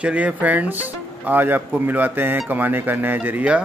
चलिए फ्रेंड्स, आज आपको मिलवाते हैं कमाने का नया जरिया।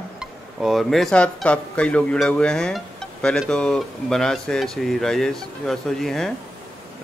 और मेरे साथ कई लोग जुड़े हुए हैं। पहले तो बनारस से श्री राजेश श्रीवास्तव जी हैं।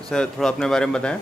सर, थोड़ा अपने बारे में बताएं।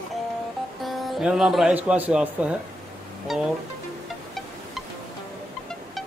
मेरा नाम राजेश कुमार श्रीवास्तव है और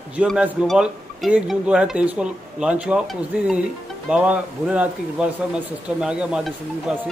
जियो मैक्स ग्लोबल 1 जून 2023 को लॉन्च हुआ। उस दिन ही बाबा भोलेनाथ की कृपा से मैं सिस्टम में आ गया, माँ की कृपा से।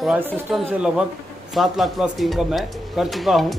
और आज सिस्टम से लगभग 7 लाख प्लस की इनकम मैं कर चुका हूँ।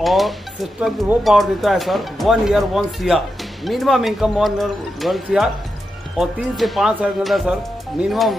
और सिस्टम की वो पावर देता है sir, 1 year 1 CR minimum income 1 CR। और 3 से 5 साल के अंदर सर मिनिमम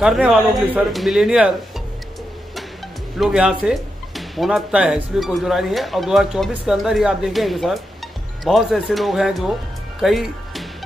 करने वालों के लिए सर मिलेनियर लोग यहाँ से होना तय है, इसमें कोई दुराई नहीं है। और 2024 के अंदर ही आप देखेंगे सर, बहुत से ऐसे लोग हैं जो कई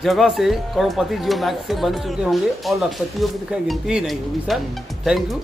जगह से करोड़पति जियो मैक्स से बन चुके होंगे और लखपतियों की तो गिनती ही नहीं होगी सर। Thank you.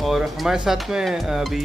और हमारे साथ में अभी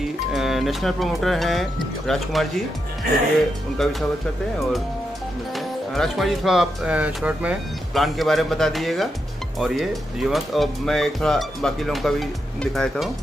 नेशनल प्रमोटर हैं राजकुमार जी, चलिए उनका भी स्वागत करते हैं और मिलते हैं। राजकुमार जी, थोड़ा आप शॉर्ट में प्लान के बारे में बता दीजिएगा। और ये युवक, और मैं एक थोड़ा बाकी लोगों का भी दिखा देता हूँ।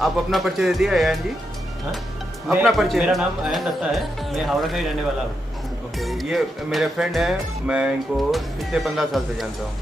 आप अपना परिचय दे दिया अयन जी। अपना परिचय। मेरा नाम अयन दत्ता है, मैं हावड़ा का ही रहने वाला हूँ। ओके, ये मेरे फ्रेंड हैं, मैं इनको पिछले 15 साल से जानता हूँ।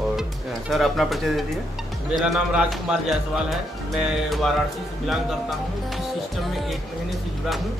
और सर, अपना परिचय दे दिए। मेरा नाम राजकुमार जायसवाल है, मैं वाराणसी से बिलोंग करता हूँ। इस सिस्टम में 1 महीने से जुड़ा हूँ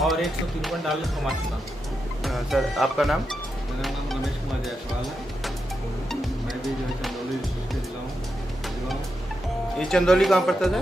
और $153 कमा चुका हूँ। सर, आपका नाम? मेरा नाम रमेश कुमार जायसवाल है, मैं भी जो है चंदौली से जिला हूँ। ये चंदौली कहाँ पड़ता था?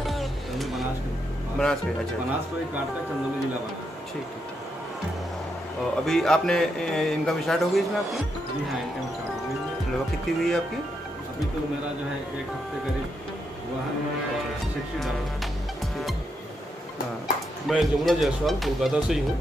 बनास के। अच्छा, बनास को एक काटता, चंदौली जिला बना। ठीक। और अभी आपने इनकम स्टार्ट हो गई इसमें आपकी? जी हाँ, इनकम स्टार्ट हो गई। लगभग कितनी हुई है आपकी? अभी तो मेरा जो है 1 हफ्ते करीब हुआ है, $60। हाँ। मैं जमुना जायसवाल कोलकाता से ही हूँ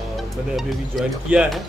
और मैंने अभी ज्वाइन किया है।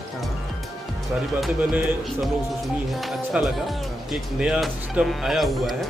सारी बातें मैंने सब लोगों से सुनी है, अच्छा लगा कि एक नया सिस्टम आया हुआ है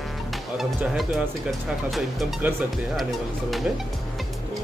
और हम चाहें तो यहाँ से एक अच्छा खासा इनकम कर सकते हैं आने वाले समय में। तो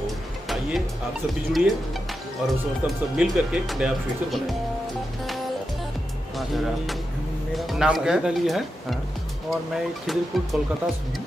आइए, आप सब भी जुड़िए और उस वक्त हम सब मिल करके एक नया फ्यूचर बनाएंगे। मेरा नाम क्या है? हाँ। और मैं खिदिरपुर कोलकाता से हूँ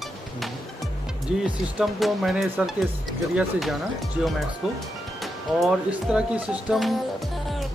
जी। सिस्टम को मैंने सर के जरिया से जाना, जियो मैक्स को। और इस तरह की सिस्टम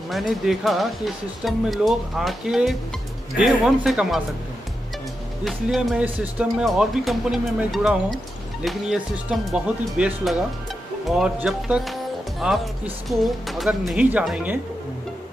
मैंने देखा कि सिस्टम में लोग आके डे 1 से कमा सकते हैं। इसलिए मैं इस सिस्टम में और भी कंपनी में मैं जुड़ा हूँ, लेकिन ये सिस्टम बहुत ही बेस्ट लगा। और जब तक आप इसको अगर नहीं जानेंगे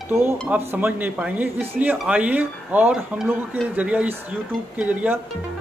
तो आप समझ नहीं पाएंगे। इसलिए आइए और हम लोगों के जरिया, इस YouTube के जरिया,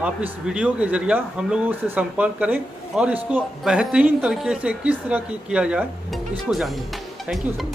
आप इस वीडियो के जरिया हम लोगों से संपर्क करें और इसको बेहतरीन तरीके से किस तरह किया जाए इसको जानिए। Thank you sir.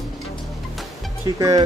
ठीक है।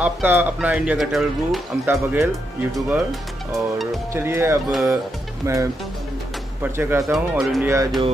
आपका अपना इंडिया का ट्रैवल गुरु अमिताभ बघेल, यूट्यूबर। और चलिए अब मैं परिचय कराता हूँ ऑल इंडिया जो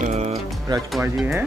राजकुमार जी हैं,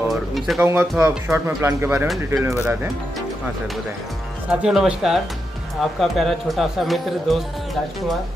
और उनसे कहूँगा थोड़ा शॉर्ट में प्लान के बारे में डिटेल में बता दें। हाँ सर, बताएं। साथियों नमस्कार, आपका प्यारा छोटा सा मित्र दोस्त राजकुमार।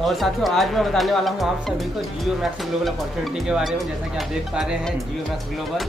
और साथियों, आज मैं बताने वाला हूँ आप सभी को जियो मैक्स ग्लोबल अपॉर्चुनिटी के बारे में। जैसा कि आप देख पा रहे हैं, जियो मैक्स ग्लोबल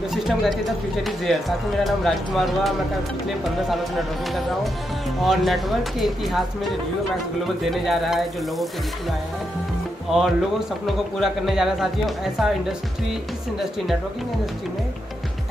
जो सिस्टम कहते थे फ्यूचर इज देयर। साथियों, मेरा नाम राजकुमार हुआ, मैं पिछले 15 सालों से नेटवर्किंग कर रहा हूँ। और नेटवर्क के इतिहास में जो जियो मैक्स ग्लोबल देने जा रहा है, जो लोगों के बीच में आया है और लोगों के सपनों को पूरा करने जा रहा है। साथियों, ऐसा इस इंडस्ट्री नेटवर्किंग इंडस्ट्री में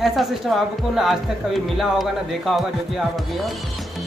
ऐसा सिस्टम आपको ना आज तक कभी मिला होगा ना देखा होगा, जो कि आप अभी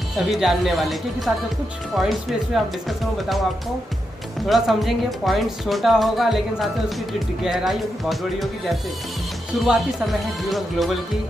सभी जानने वाले। क्योंकि साथियों, कुछ पॉइंट्स पे इसमें आप डिस्कस करूँ, बताऊँ आपको, थोड़ा समझेंगे। पॉइंट्स छोटा होगा लेकिन साथियों उसकी जो गहराई होगी बहुत बड़ी होगी। जैसे शुरुआती समय है जियो ग्लोबल की।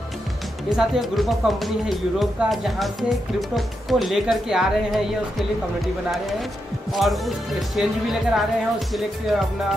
ये साथियों ग्रुप ऑफ कंपनी है यूरोप का, जहाँ से क्रिप्टो को लेकर के आ रहे हैं। ये उसके लिए कम्युनिटी बना रहे हैं और उस एक्सचेंज भी लेकर आ रहे हैं, उसके लिए अपना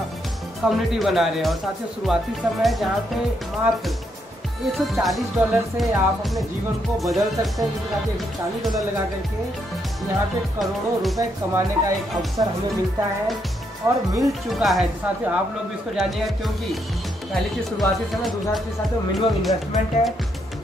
कम्युनिटी बना रहे हैं। और साथियों शुरुआती समय जहाँ पे मात्र $140 से आप अपने जीवन को बदल सकते हैं। जिसके साथ $140 लगा करके यहाँ पे करोड़ों रुपए कमाने का एक अवसर हमें मिलता है और मिल चुका है। साथियों आप लोग भी इसको जानिएगा, क्योंकि पहली चीज़ शुरुआती समय, दूसरा चीज़ साथियों मिनिमम इन्वेस्टमेंट है,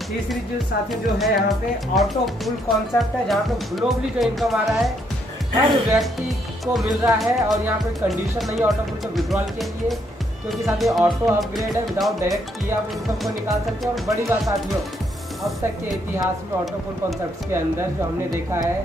तीसरी चीज़ साथियों जो है यहाँ पे ऑटो पुल कॉन्सेप्ट है, जहाँ पे ग्लोबली जो इनकम आ रहा है हर व्यक्ति को मिल रहा है। और यहाँ पे कंडीशन नहीं है ऑटो पुल के विड्रॉल के लिए, क्योंकि साथियों ऑटो अपग्रेड है, विदाउट डायरेक्ट किए आप इनकम को निकाल सकते हैं। और बड़ी बात साथियों, अब तक के इतिहास में ऑटो पुल कॉन्सेप्ट के अंदर जो हमने देखा है,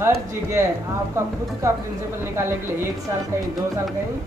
हर जगह आपका खुद का प्रिंसिपल निकालने के लिए 1 साल कहीं 2 साल कहीं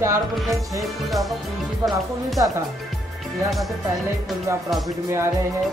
4 पुल पे 6 पुल में आपको प्रिंसिपल आपको मिलता था। यहाँ साथियों पहले ही पुल में आप प्रॉफिट में आ रहे हैं,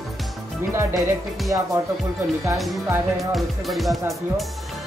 बिना डायरेक्ट किए आप ऑटो पुल को निकाल भी पा रहे हैं। और उससे बड़ी बात साथियों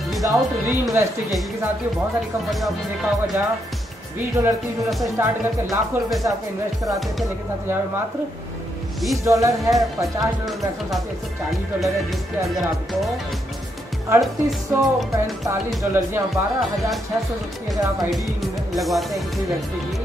विदाउट री इन्वेस्टिंग, क्योंकि साथियों बहुत सारी कंपनियों आपने देखा होगा जहाँ $20 $30 से स्टार्ट करके लाखों रुपए से आपको इन्वेस्ट कराते थे, लेकिन साथियों यहाँ पे मात्र $20 है, $50 मैक्सिमम साथियों $140 है, जिसके अंदर आपको $3845 जी हाँ $12,600 अगर आप आईडी लगवाते हैं किसी व्यक्ति की,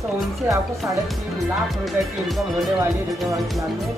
तो उनसे आपको 3.5 लाख रुपए की इनकम होने वाली है, जो कि हमारे प्लान में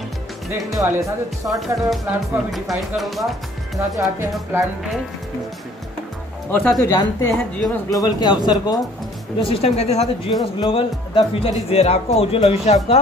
देखने वाले हैं। साथ ही शॉर्टकट में प्लान को अभी डिफाइन करूँगा। साथ ही आते हैं प्लान पे और साथियों जानते हैं GMS ग्लोबल के अवसर को, जो सिस्टम कहते हैं साथियों GMS global the future is there, आपका उज्जवल भविष्य आपका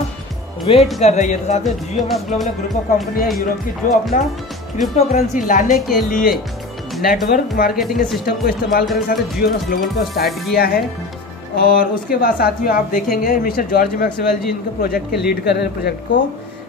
वेट कर रही है। तो साथियों GMS global group of company है यूरोप की, जो अपना क्रिप्टो करेंसी लाने के लिए नेटवर्क मार्केटिंग के सिस्टम को इस्तेमाल करके साथियों GMS ग्लोबल को स्टार्ट किया है। और उसके बाद साथियों आप देखेंगे मिस्टर जॉर्ज मैक्सवेल जी इनके प्रोजेक्ट के लीड कर रहे हैं, प्रोजेक्ट को,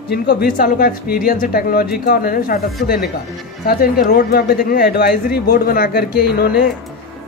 जिनको 20 सालों का एक्सपीरियंस है टेक्नोलॉजी का और नए स्टार्टअप को देने का। साथ ही इनके रोड मैप पे देखेंगे एडवाइजरी बोर्ड बना करके इन्होंने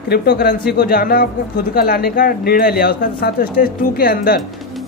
क्रिप्टो करेंसी को जाना आपको खुद का लाने का निर्णय लिया। उसका साथ स्टेज 2 के अंदर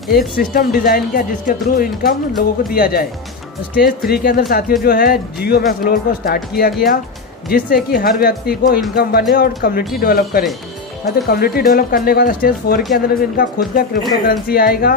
एक सिस्टम डिजाइन किया जिसके थ्रू इनकम लोगों को दिया जाए। स्टेज 3 के अंदर साथियों जो है GeoMax ग्लोबल को स्टार्ट किया गया, जिससे कि हर व्यक्ति को इनकम बने और कम्युनिटी डेवलप करे। तो कम्युनिटी डेवलप करने के बाद स्टेज 4 के अंदर इनका खुद का क्रिप्टो करेंसी आएगा,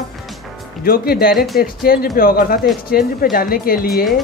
जो कि डायरेक्ट एक्सचेंज पे होगा। साथ ही एक्सचेंज पे जाने के लिए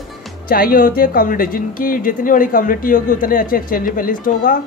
चाहिए होती है कम्युनिटी, जिनकी जितनी बड़ी कम्युनिटी होगी उतने अच्छे एक्सचेंज पे लिस्ट होगा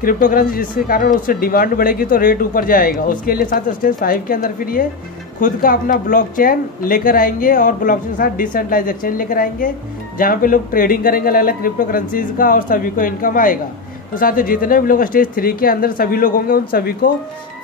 क्रिप्टो करेंसी, जिसके कारण उससे डिमांड बढ़ेगी तो रेट ऊपर जाएगा। उसके लिए साथ स्टेज 5 के अंदर फिर ये खुद का अपना ब्लॉकचेन लेकर आएंगे और ब्लॉकचेन के साथ डिसेंट्रलाइज एक्सचेंज लेकर आएंगे, जहाँ पे लोग ट्रेडिंग करेंगे अलग अलग क्रिप्टो करेंसीज का और सभी को इनकम आएगा। तो साथ ही जितने भी लोग स्टेज 3 के अंदर सभी लोग होंगे उन सभी को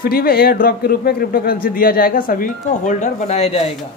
फ्री में एयर ड्रॉप के रूप में क्रिप्टो करेंसी दिया जाएगा, सभी को होल्डर बनाया जाएगा।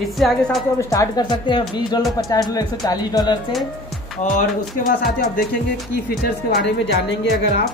इससे आगे साथियों हम स्टार्ट कर सकते हैं $20 $50 $140 से। और उसके बाद साथियों आप देखेंगे की फीचर्स के बारे में जानेंगे अगर आप,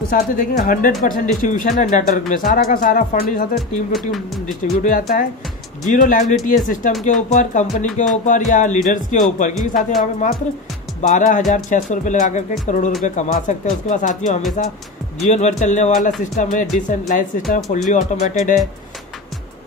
तो साथियों देखेंगे 100% डिस्ट्रीब्यूशन है नेटवर्क में, सारा का सारा फंड साथियों टीम टू टीम डिस्ट्रीब्यूट हो जाता है। 0 लायबिलिटी है सिस्टम के ऊपर, कंपनी के ऊपर या लीडर्स के ऊपर, क्योंकि साथियों यहाँ पे मात्र 12,600 रुपये लगा करके करोड़ों रुपए कमा सकते हैं। उसके बाद साथियों हमेशा जीवन भर चलने वाला सिस्टम है, डिसेंट्रलाइज सिस्टम है, फुल्ली ऑटोमेटेड है।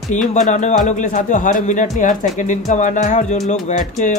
टीम बनाने वालों के लिए साथियों हर मिनट नहीं हर सेकंड इनकम आना है, और जो लोग बैठ के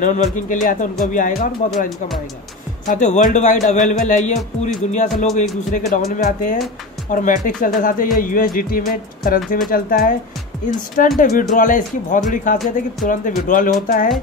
नॉन वर्किंग के लिए आते हैं उनको भी आएगा और बहुत बड़ा इनकम आएगा। साथियों वर्ल्ड वाइड अवेलेबल है ये, पूरी दुनिया से लोग एक दूसरे के डोमेन में आते हैं और मैट्रिक्स चलता है। साथियों ये USDT में करेंसी में चलता है, इंस्टेंट विड्रॉल है, इसकी बहुत बड़ी खासियत है कि तुरंत विड्रॉल होता है।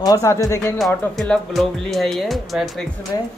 और साथियों देखेंगे ऑटो फिलअप ग्लोबली है ये मैट्रिक्स में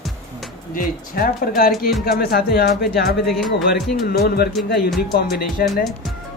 जी। 6 प्रकार की इनकम है साथियों यहाँ पे, जहाँ पे देखेंगे वर्किंग नॉन वर्किंग का यूनिक कॉम्बिनेशन है।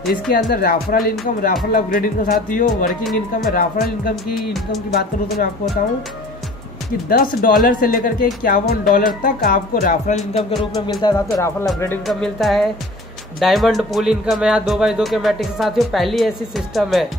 इसके अंदर referral income, referral upgrade income साथियों, वर्किंग इनकम है। रेफरल इनकम की बात करूँ तो मैं आपको बताऊँ कि $10 से लेकर के $51 तक आपको रेफरल इनकम के रूप में मिलता है। साथियों रेफरल अपग्रेड इनकम मिलता है। डायमंड पूल इनकम है 2x2 के मैट्रिक्स। साथियों पहली ऐसी सिस्टम है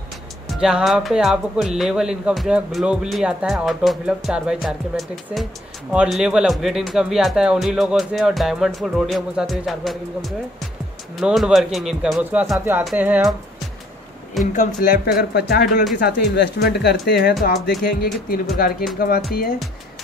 जहाँ पे आपको लेवल इनकम जो है ग्लोबली आता है ऑटो फिलअप 4x4 के मैट्रिक्स से, और लेवल अपग्रेड इनकम भी आता है उन्हीं लोगों से, और डायमंड पूल रोडियम पूल साथियों 4 प्रकार की इनकम जो है नॉन वर्किंग इनकम। उसके बाद साथियों आते हैं हम इनकम स्लैब पे। अगर $50 की साथियों इन्वेस्टमेंट करते हैं तो आप देखेंगे कि 3 प्रकार की इनकम आती है,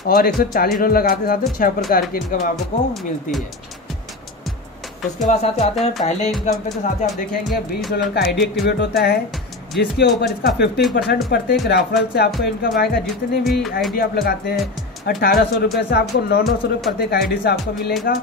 और $140 लगाते साथियों 6 प्रकार की इनकम आपको मिलती है। उसके बाद साथियों आते हैं पहले इनकम पे। तो साथियों आप देखेंगे $20 का आईडी एक्टिवेट होता है, जिसके ऊपर इसका 50% प्रत्येक रेफरल से आपको इनकम आएगा। जितनी भी आईडी आप लगाते हैं 1800 रुपये से आपको 900 रुपये प्रत्येक आईडी से आपको मिलेगा।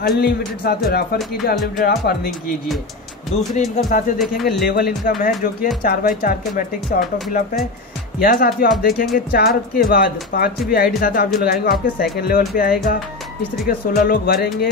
अनलिमिटेड साथियों रेफर कीजिए, अनलिमिटेड आप अर्निंग कीजिए। दूसरी इनकम साथियों देखेंगे लेवल इनकम है, जो कि 4x4 के मैट्रिक्स से ऑटो फिलअप है। यहाँ साथियों आप देखेंगे 4 के बाद 5वीं आईडी साथियों आप जो लगाएंगे आपके सेकंड लेवल पे आएगा। इस तरीके से 16 लोग भरेंगे,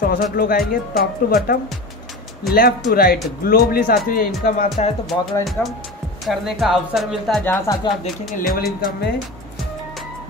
64 लोग आएंगे, top to bottom left to right globally साथियों ये इनकम आता है। तो बहुत बड़ा इनकम करने का अवसर मिलता है, जहाँ साथियों आप देखेंगे लेवल इनकम में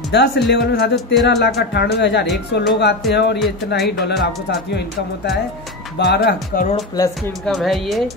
10 लेवल में साथियों 13,98,100 लोग आते हैं, और ये इतना ही डॉलर आपको साथियों इनकम होता है। 12 करोड़ प्लस की इनकम है ये।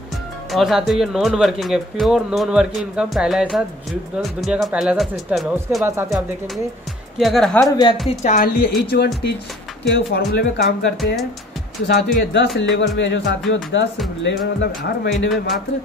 और साथियों ये नॉन वर्किंग है, प्योर नॉन वर्किंग इनकम, पहला ऐसा दुनिया का पहला ऐसा सिस्टम है। उसके बाद साथियों आप देखेंगे कि अगर हर व्यक्ति चाह लिए ईच वन टीच के फॉर्मूले में काम करते हैं तो साथियों ये 10 लेवल में जो साथियों 10 लेवल मतलब हर महीने में मात्र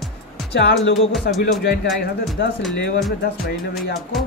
4 लोगों को सभी लोग ज्वाइन कराएंगे। साथियों 10 लेवल में 10 महीने में ही आपको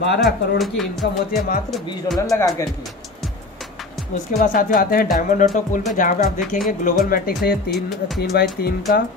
12 करोड़ की इनकम होती है मात्र $20 लगा करके। उसके बाद साथियों आते हैं डायमंड ऑटो पूल पे, जहाँ पे आप देखेंगे ग्लोबल मैट्रिक्स है, ये 3x3 का,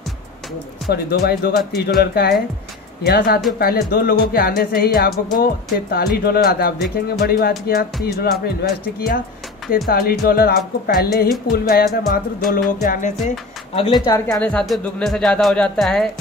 सॉरी 2x2 का $30 का है। यहाँ साथियों पहले 2 लोगों के आने से ही आपको $43 आता है। आप देखेंगे बड़ी बात कि यहाँ $30 आपने इन्वेस्ट किया, $43 आपको पहले ही पूल में आ जाता है मात्र 2 लोगों के आने से। अगले 4 के आने साथियों दुगने से ज़्यादा हो जाता है।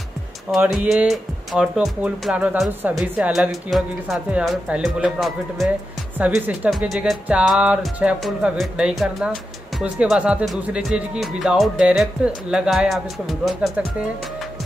और ये ऑटो पूल प्लान होता है सभी से अलग क्यों, क्योंकि साथियों यहाँ पे पहले पूले प्रॉफिट में सभी सिस्टम की जगह 4-6 पूल का वेट नहीं करना। उसके बाद साथियों दूसरी चीज़ की विदाउट डायरेक्ट लगाए आप इसको विड्रॉल कर सकते हैं।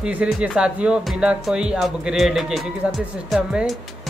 तीसरी चीज़ साथियों बिना कोई अपग्रेड के, क्योंकि साथियों सिस्टम में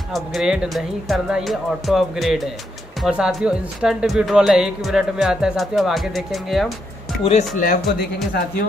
अपग्रेड नहीं करना, ये ऑटो अपग्रेड है। और साथियों इंस्टेंट विड्रॉल है, 1 मिनट में आता है। साथियों अब आगे देखेंगे, हम पूरे स्लैब को देखेंगे साथियों।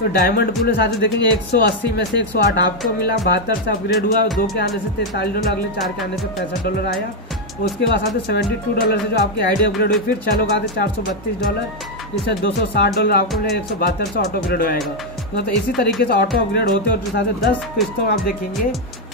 तो डायमंड पूल में साथियों देखेंगे 180 में से 108 आपको मिला, 72 से अपग्रेड हुआ, 2 के आने से $43, अगले 4 के आने से $65 आया। उसके बाद साथियों $72 से जो आपकी आईडी अपग्रेड हुई, फिर 6 लोग आते $432, इससे $260 आपको मिले, 172 से ऑटो अपग्रेड हो जाएगा। तो इसी तरीके से ऑटो अपग्रेड होते और साथियों 10 किस्तों आप देखेंगे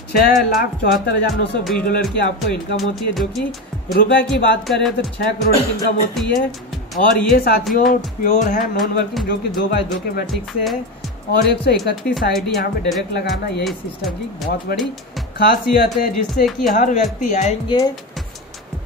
$6,74,920 की आपको इनकम होती है, जो कि रुपए की बात करें तो 6 करोड़ की इनकम होती है। और ये साथियों प्योर है नॉन वर्किंग, जो कि 2x2 के मैट्रिक्स से है। और 131 आईडी यहाँ पे डायरेक्ट लगाना, यही सिस्टम की बहुत बड़ी खासियत है, जिससे कि हर व्यक्ति आएंगे,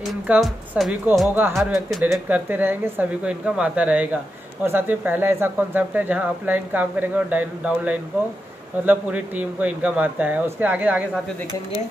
इनकम सभी को होगा, हर व्यक्ति डायरेक्ट करते रहेंगे, सभी को इनकम आता रहेगा। और साथियों पहला ऐसा कॉन्सेप्ट है जहाँ अपलाइन काम करेंगे और डाउनलाइन को, मतलब पूरी टीम को इनकम आता है। उसके आगे आगे साथियों देखेंगे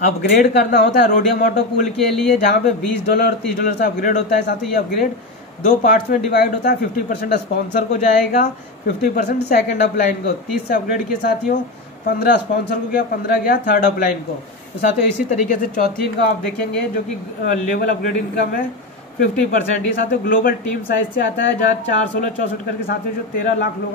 अपग्रेड करना होता है रोडियम ऑटो पूल के लिए, जहाँ पे $20 और $30 से अपग्रेड होता है। साथियों ये अपग्रेड 2 पार्ट्स में डिवाइड होता है, 50% स्पॉन्सर को जाएगा, 50% सेकंड अपलाइन को। 30 से अपग्रेड किए साथियों, 15 स्पॉन्सर को गया, 15 गया थर्ड अपलाइन को। तो साथियों इसी तरीके से चौथी इनकम आप देखेंगे, जो कि लेवल अपग्रेड इनकम है 50%। ये साथियों ग्लोबल टीम साइज से आता है, जहाँ 4, 16, 64 करके साथियों जो 13 लाख लोग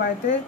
आए थे,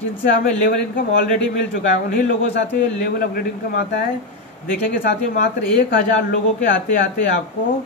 जिनसे हमें लेवल इनकम ऑलरेडी मिल चुका है, उन्हीं लोगों साथियों लेवल अपग्रेड इनकम आता है। देखेंगे साथियों मात्र 1000 लोगों के आते आते आपको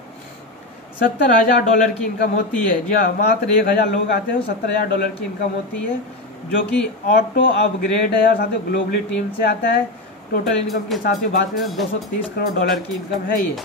$70,000 की इनकम होती है। जी हाँ, मात्र 1000 लोग आते हैं, $70,000 की इनकम होती है, जो कि ऑटो अपग्रेड है और साथियों ग्लोबली टीम से आता है। टोटल इनकम की साथियों बात करें $230 करोड़ की इनकम है ये।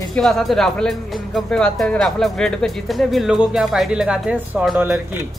इसके बाद साथियों राफेल इनकम पे बात करेंगे। राफेल अपग्रेड पे जितने भी लोगों के आप आईडी लगाते हैं $100 की,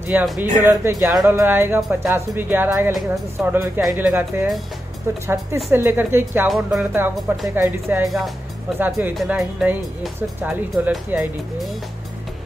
जी हाँ $20 पे $11 आएगा, 50 पे भी 11 आएगा, लेकिन साथियों $100 की आईडी लगाते हैं तो 36 से लेकर के $51 तक आपको प्रत्येक आईडी से आएगा। और साथियों इतना ही नहीं, $140 की आईडी पे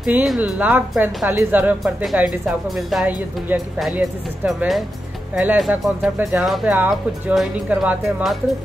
$3,45,000 प्रत्येक आईडी से आपको मिलता है। ये दुनिया की पहली ऐसी सिस्टम है, पहला ऐसा कॉन्सेप्ट है जहाँ पे आप ज्वाइनिंग करवाते हैं मात्र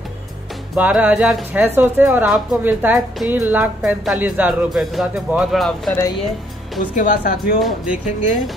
12,600 से और आपको मिलता है $3,45,000। तो साथियों बहुत बड़ा अवसर है ये। उसके बाद साथियों देखेंगे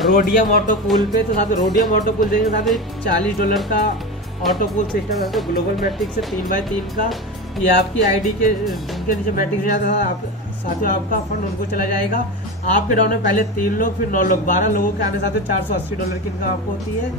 रोडियम ऑटो पूल पे। तो साथियों रोडियम ऑटो पूल देखेंगे साथियों $40 का ऑटो पूल सिस्टम है, तो ग्लोबल मैट्रिक्स से 3x3 का। ये आपकी आईडी के जिनके नीचे मैट्रिक्स जाता है आप साथियों आपका फंड उनको चला जाएगा। आपके डाउन में पहले 3 लोग फिर 9 लोग, 12 लोगों के आने साथियों $480 की इनकम आपको होती है,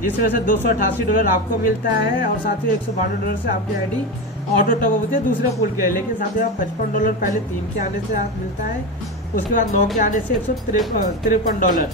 जिसमें से $288 आपको मिलता है। और साथियों $192 से आपकी आईडी ऑटो टॉप होती है दूसरे पूल के। लेकिन साथियों आप $55 पहले 3 के आने से आप मिलता है, उसके बाद 9 के आने से $153।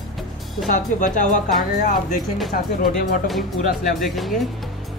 तो साथियों बचा हुआ कहाँ गया आप देखेंगे। साथियों रोडियम ऑटो पूल पूरा स्लैब देखेंगे,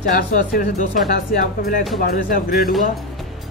480 में से 288 आपको मिला, 192 से अपग्रेड हुआ।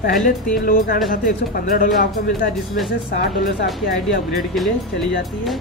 पहले 3 लोगों के आने साथियों $115 आपको मिलता है, जिसमें से $60 से आपकी आईडी अपग्रेड के लिए चली जाती है।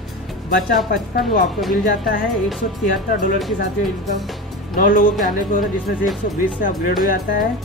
बचा 55 वो आपको मिल जाता है। $173 की साथियों इनकम 9 लोगों के आने को होता है, जिसमें से 120 से अपग्रेड हो जाता है।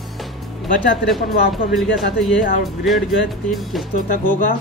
बचा 53 वो आपको मिल गया। साथियों ये अपग्रेड जो है 3 किस्तों तक होगा।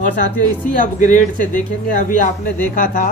और साथियों इसी अपग्रेड से देखेंगे, अभी आपने देखा था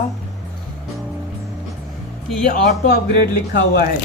कि ये ऑटो अपग्रेड लिखा हुआ है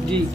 जी,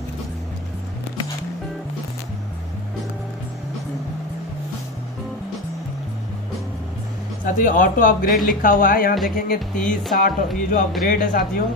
साथियों ऑटो अपग्रेड लिखा हुआ है। यहाँ देखेंगे 30, 60 ये जो अपग्रेड है साथियों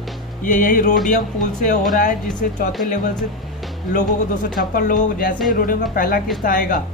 ये यही रोडियम पूल से हो रहा है, जिससे चौथे लेवल से लोगों को 256 लोगों को जैसे ही रोडियम का पहला किस्त आएगा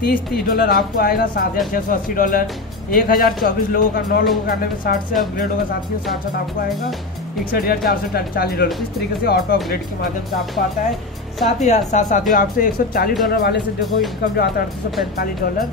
$30 आपको आएगा, $7,680। 1024 लोगों का 9 लोगों का आने में 60 से अपग्रेड होगा साथियों, 60 आपको आएगा $61,440। इस तरीके से ऑटो अपग्रेड के माध्यम से आपको आता है। साथियों आपसे $140 वाले से देखो इनकम जो आता है $845,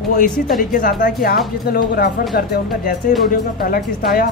वो इसी तरीके से आता है कि आप जितने लोगों को रेफर करते हैं उनका जैसे ही रोडियो का पहला किस्त आया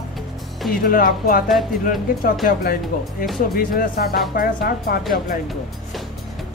$30 आपको आता है, $30 के चौथे अपलाइन को, 120 में से 60 आपको आएगा, 60 पाँचवें अपलाइन को।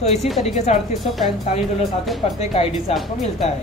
तो इसी तरीके से $3845 साथियों प्रत्येक आईडी से आपको मिलता है।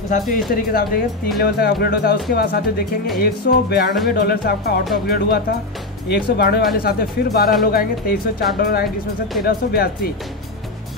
तो साथियों इस तरीके से आप देखेंगे 3 लेवल तक अपग्रेड होता है। उसके बाद साथियों देखेंगे $192 से आपका ऑटो अपग्रेड हुआ था। 192 वाले साथियों फिर 12 लोग आएंगे, $2304 आएंगे, जिसमें से 1382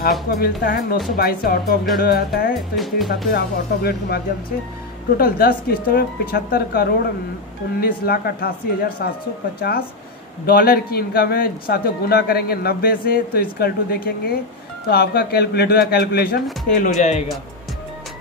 आपको मिलता है। 922 से ऑटो अपग्रेड हो जाता है। तो इस तरीके साथियों आप ऑटो अपग्रेड के माध्यम से टोटल 10 किस्तों में $75,19,88,750 की इनकम है। साथियों गुना करेंगे 90 से तो इक्वल टू देखेंगे तो आपका कैलकुलेटर का कैलकुलेशन फेल हो जाएगा।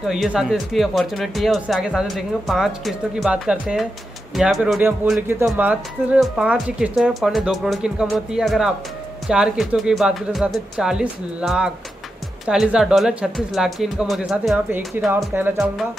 तो ये साथियों इसकी अपॉर्चुनिटी है। उससे आगे साथियों देखेंगे 5 किस्तों की बात करते हैं। यहाँ पे रोडियम पूल की तो मात्र 5 किस्तों में $2.25 करोड़ की इनकम होती है। अगर आप 4 किस्तों की बात करें तो साथियों $40,000 36 लाख की इनकम होती है। साथियों यहाँ पे एक चीज़ और कहना चाहूँगा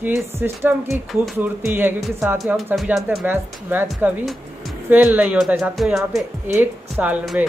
कि सिस्टम की खूबसूरती है, क्योंकि साथियों हम सभी जानते हैं मैथ कभी फेल नहीं होता है। साथियों यहाँ पे 1 साल में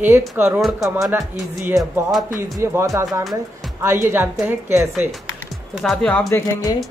1 करोड़ कमाना इजी है, बहुत ही ईजी है, बहुत आसान है। आइए जानते हैं कैसे। तो साथियों आप देखेंगे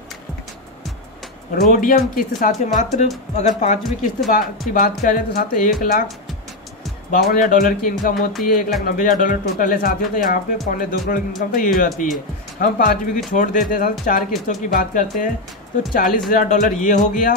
रोडियम किस्त साथियों मात्र अगर 5वीं किस्त की बात करें तो साथियों $1,52,000 की इनकम होती है। $1,90,000 टोटल है साथियों। तो यहाँ पे $2.25 करोड़ की इनकम तो ये हो जाती है। हम 5वीं की छोड़ देते हैं साथियों, 4 किस्तों की बात करते हैं तो $40,000 ये हो गया,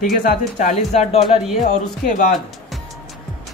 ठीक है साथियों, $40,000 ये। और उसके बाद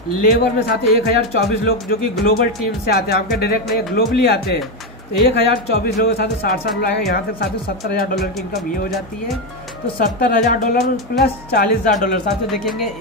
लेबर में साथियों 1024 लोग जो कि ग्लोबल टीम से आते हैं, आपके डायरेक्ट नहीं ग्लोबली आते हैं। तो 1024 लोगों के साथ 60 लाख यहाँ तक साथियों $70,000 की इनकम ये हो जाती है। तो $70,000 प्लस $40,000 साथियों देखेंगे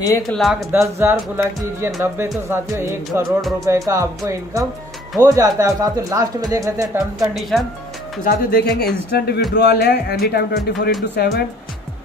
1,10,000 गुना कीजिए 90 तो साथियों 1 करोड़ रुपए का आपको इनकम हो जाता है। साथियों लास्ट में देख लेते हैं टर्म कंडीशन। तो साथियों देखेंगे इंस्टेंट विड्रॉल है एनी टाइम 24/7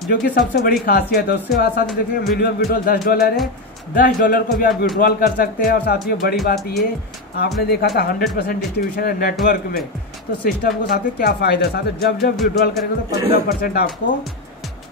जो कि सबसे बड़ी खासियत है। उसके बाद साथियों देखेंगे मिनिमम विड्रॉल $10 है, $10 को भी आप विड्रॉल कर सकते हैं। और साथियों बड़ी बात ये आपने देखा था 100% डिस्ट्रीब्यूशन है नेटवर्क में। तो सिस्टम को साथियों क्या फ़ायदा, साथियों जब विड्रॉल करेंगे तो 15% आपको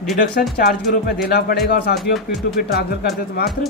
डिडक्शन चार्ज के रूप में देना पड़ेगा। और साथियों P2P ट्रांसफर करते तो मात्र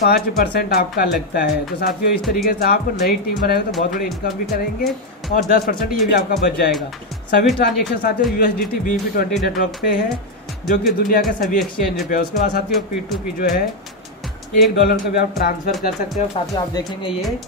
5% आपका लगता है। तो साथियों इस तरीके से आप नई टीम बनाएंगे तो बहुत बड़ी इनकम भी करेंगे और 10% ये भी आपका बच जाएगा। सभी ट्रांजेक्शन साथियों USDT BEP20 नेटवर्क पे है जो कि दुनिया के सभी एक्सचेंज पे है। उसके बाद साथियों P2P जो है $1 को भी आप ट्रांसफ़र कर सकते हो। साथियों आप देखेंगे ये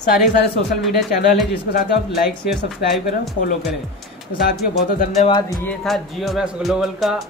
सारे सोशल मीडिया चैनल है जिसमें साथियों आप लाइक शेयर सब्सक्राइब करें फॉलो करें। तो साथियों बहुत बहुत धन्यवाद। ये था जियो मैक्स ग्लोबल का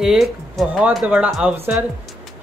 एक बहुत बड़ा अवसर।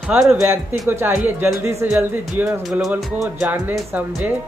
हर व्यक्ति को चाहिए जल्दी से जल्दी जियो मैक्स ग्लोबल को जाने समझे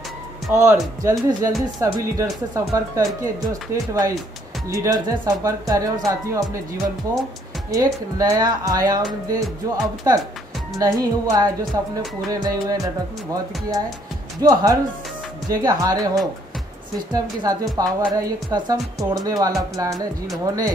और जल्दी से जल्दी सभी लीडर्स से संपर्क करके जो स्टेट वाइज लीडर्स है संपर्क करें और साथियों अपने जीवन को एक नया आयाम दे। जो अब तक नहीं हुआ है, जो सपने पूरे नहीं हुए, नेटवर्किंग बहुत किया है, जो हर जगह हारे हो, सिस्टम की साथियों पावर है। ये कसम तोड़ने वाला प्लान है। जिन्होंने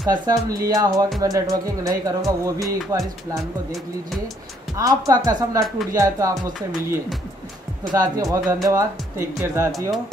कसम लिया हुआ कि मैं नेटवर्किंग नहीं करूँगा वो भी एक बार इस प्लान को देख लीजिए। आपका कसम ना टूट जाए तो आप मुझसे मिलिए। तो साथियों बहुत धन्यवाद, टेक केयर साथियों।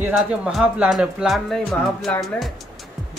ये साथियों महाप्लान है, प्लान नहीं महाप्लान है,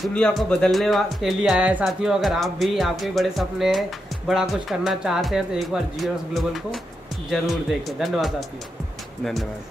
दुनिया को बदलने के लिए आया है साथियों। अगर आप भी आपके बड़े सपने हैं, बड़ा कुछ करना चाहते हैं तो एक बार जियो मैक्स ग्लोबल को जरूर देखें। धन्यवाद साथियों। धन्यवाद।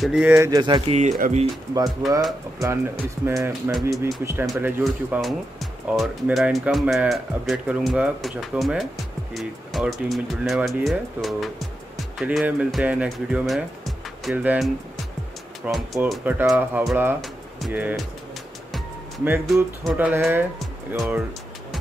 चलिए जैसा कि अभी बात हुआ प्लान, इसमें मैं भी अभी कुछ टाइम पहले जुड़ चुका हूँ और मेरा इनकम मैं अपडेट करूँगा कुछ हफ्तों में कि और टीम में जुड़ने वाली है। तो चलिए मिलते हैं नेक्स्ट वीडियो में। Till then from Kolkata Howrah, ये मेघदूत होटल है और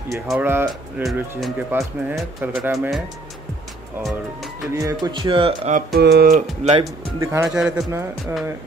ये हावड़ा रेलवे स्टेशन के पास में है, कलकत्ता में। और चलिए कुछ आप लाइव दिखाना चाह रहे थे अपना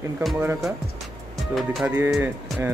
इनकम वगैरह का, तो दिखा दिए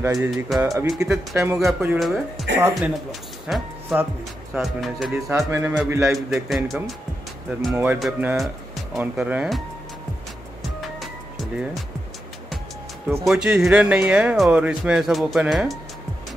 राजेश जी का। अभी कितने टाइम हो गया आपको जुड़े हुए? 7 महीने प्लस हैं? 7 महीने। 7 महीने। चलिए 7 महीने में अभी लाइव देखते हैं इनकम। सर मोबाइल पे अपना ऑन कर रहे हैं। चलिए तो कोई चीज़ हिडन नहीं है और इसमें सब ओपन है।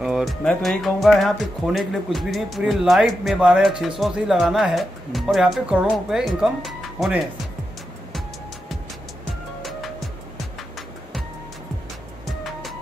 और मैं तो यही कहूँगा यहाँ पे खोने के लिए कुछ भी नहीं, पूरी लाइफ में 12 या 600 से ही लगाना है और यहाँ पे करोड़ों रुपए इनकम होने हैं।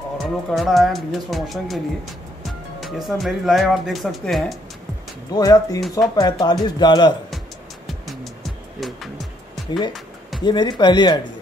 और हम लोग कनाडा आए हैं बिजनेस प्रमोशन के लिए। ये सब मेरी लाइफ आप देख सकते हैं $2,345। ठीक है, ये मेरी पहली आईडी है।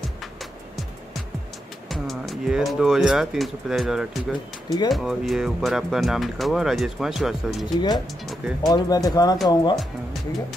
ये $2,345, ठीक है। ठीक है, और ये ऊपर आपका नाम लिखा हुआ राजेश कुमार श्रीवास्तव जी। ठीक है, ओके। और मैं दिखाना चाहूँगा। ठीक है,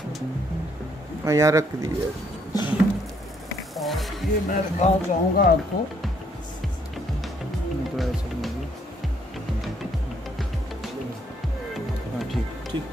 हाँ यहाँ रख दीजिए। और देखिए मैं दिखाना चाहूँगा आपको, तो ऐसा नहीं, हाँ ठीक ठीक।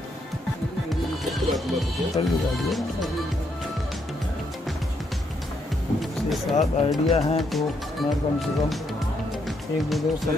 इसके साथ आइडिया हैं तो मैं कम से कम 1-2 सब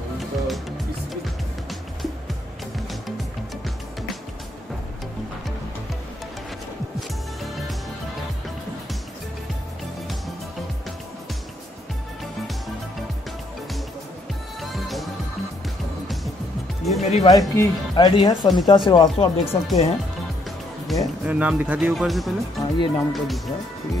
ये मेरी वाइफ की आईडी है समिता श्रीवास्तव, आप देख सकते हैं। ठीक है, नाम दिखा दिए ऊपर से पहले। हाँ ये नाम को दिख रहा है। ठीक है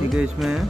ठीक है। इसमें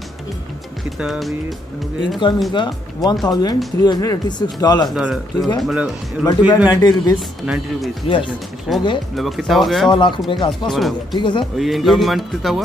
कितना भी हो गया? इनकम इनका $1,386। ठीक है, मतलब मल्टीप्लाई 90 रुपीज़। 90 रुपीज़ यस, हो गए। लगभग कितना हो गया? 100 लाख रुपए के आसपास हो गया। ठीक है सर। और ये इनकम मंथ कितना हुआ?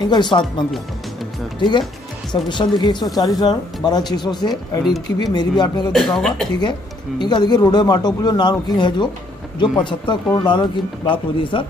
इनका 7 मंथ लगा। ठीक है, सब्सक्रिप्शन देखिए $140, 12,600 से एडी की भी, मेरी भी आपने को देखा होगा। ठीक है, इनका देखिए रोडे माटोपुल जो नॉन वर्किंग है जो $75 करोड़ की बात हो रही है सर।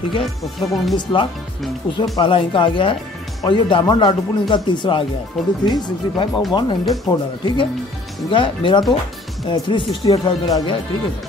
ठीक है, 75 करोड़ 19 लाख, उसमें पहला इनका आ गया है। और ये डायमंड आटोपुल इनका तीसरा आ गया है, 43, 65 और $104। ठीक है, इनका मेरा तो 368 मेरा आ गया है। ठीक है सर।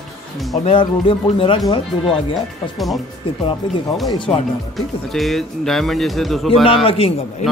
और मेरा रोडियम पुल मेरा जो है 2 आ गया है, 55 और 53 आपने देखा होगा, $108। ठीक है। अच्छा, ये डायमंड जैसे 212 ये नॉन वर्किंग इनकम है,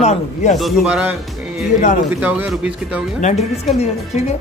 212 ये नॉन कितना हो गया? रुपीज़ कितना हो गया? 90 रुपीज़ का लिया। ठीक है,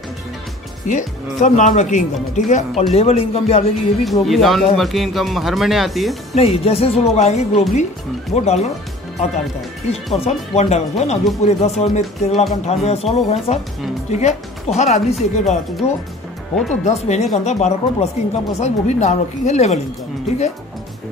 ये सब नॉन वर्किंग इनकम है। ठीक है, और लेवल इनकम भी आप देखिए, ये भी ग्लोबली आता नॉन है। वर्किंग इनकम हर महीने आती है? नहीं, जैसे जो लोग आएंगे ग्लोबली वो डॉलर आता रहता है। इस पर्सन $1 है ना, जो पूरे 10 साल में 13,98,100 लोग हैं सर। ठीक है, तो हर आदमी से $1 तो जो हो तो 10 महीने के अंदर 12 करोड़ प्लस की इनकम के साथ वो भी नाम रखी है लेवल इनकम। ठीक है,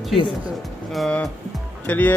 ठीक है। चलिए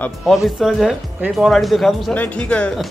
अब और इस तरह जो है कहीं तो और आईडी दिखा दूँ सर? नहीं, ठीक है,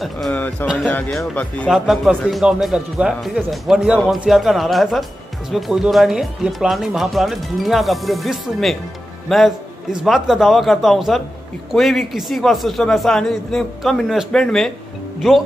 समझ में आ गया। बाकी 7 लाख प्लस की इनकम हमने कर चुका है। ठीक है सर, 1 ईयर 1 CR का नारा है सर, इसमें कोई दो राय नहीं है। ये प्लान नहीं महाप्लान है, दुनिया का पूरे विश्व में मैं इस बात का दावा करता हूँ सर कि कोई भी किसी के पास सिस्टम ऐसा है नहीं इतने कम इन्वेस्टमेंट में जो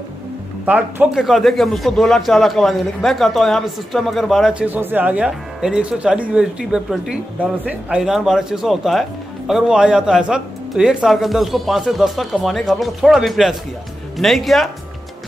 तार ठोक के कह दे कि हम उसको 2 लाख 4 लाख कमाएंगे। लेकिन मैं कहता हूँ यहाँ पे सिस्टम अगर 12,600 से आ गया, यानी $140 USD वेब $20 से आईरान 12,600 होता है, अगर वो आ जाता है सर तो 1 साल के अंदर उसको 5 से 10 तक कमाने का हम लोग थोड़ा भी प्रयास किया नहीं किया,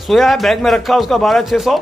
सोया है बैग में रखा उसका 12,600,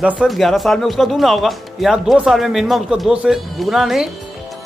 10 से 11 साल में उसका दुगना होगा। यहाँ 2 साल में मिनिमम उसको 2 से दुगना नहीं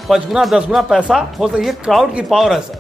5 गुना 10 गुना पैसा हो सकता है। ये क्राउड की पावर है सर,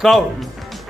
क्राउड।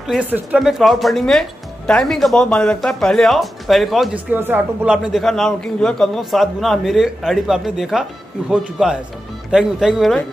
तो ये सिस्टम में क्राउड फंडिंग में टाइमिंग का बहुत माने लगता है, पहले आओ पहले पाओ, जिसकी वजह से ऑटो पुल आपने देखा नॉन वर्किंग जो है कम से कम 7 गुना मेरे आईडी पे आपने देखा कि हो चुका है sir. Thank you very much.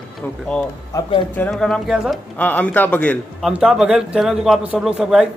और आपका चैनल का नाम क्या है सर? अमिताभ बघेल। अमिताभ बघेल चैनल जो आप सब लोग सब्सक्राइब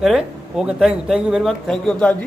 करें। Okay, thank you very much. Thank you Amitabh ji,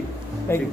thank you.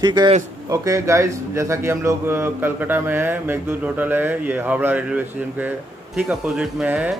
ठीक है, ओके गाइस, जैसा कि हम लोग कलकत्ता में हैं, मेघदूत होटल है, ये हावड़ा रेलवे स्टेशन के ठीक अपोजिट में है।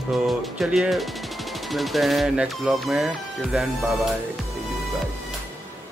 तो चलिए मिलते हैं नेक्स्ट ब्लॉग में। Till then bye bye, see you guys.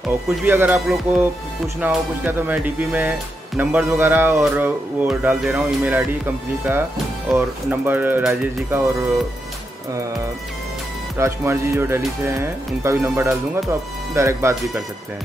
और कुछ भी अगर आप लोग को पूछना हो कुछ क्या, तो मैं डीपी में नंबर्स वगैरह और वो डाल दे रहा हूँ, ईमेल आईडी कंपनी का और नंबर राजेश जी का और राजकुमार जी जो दिल्ली से हैं उनका भी नंबर डाल दूँगा, तो आप डायरेक्ट बात भी कर सकते हैं।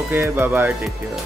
Okay, bye bye, take care.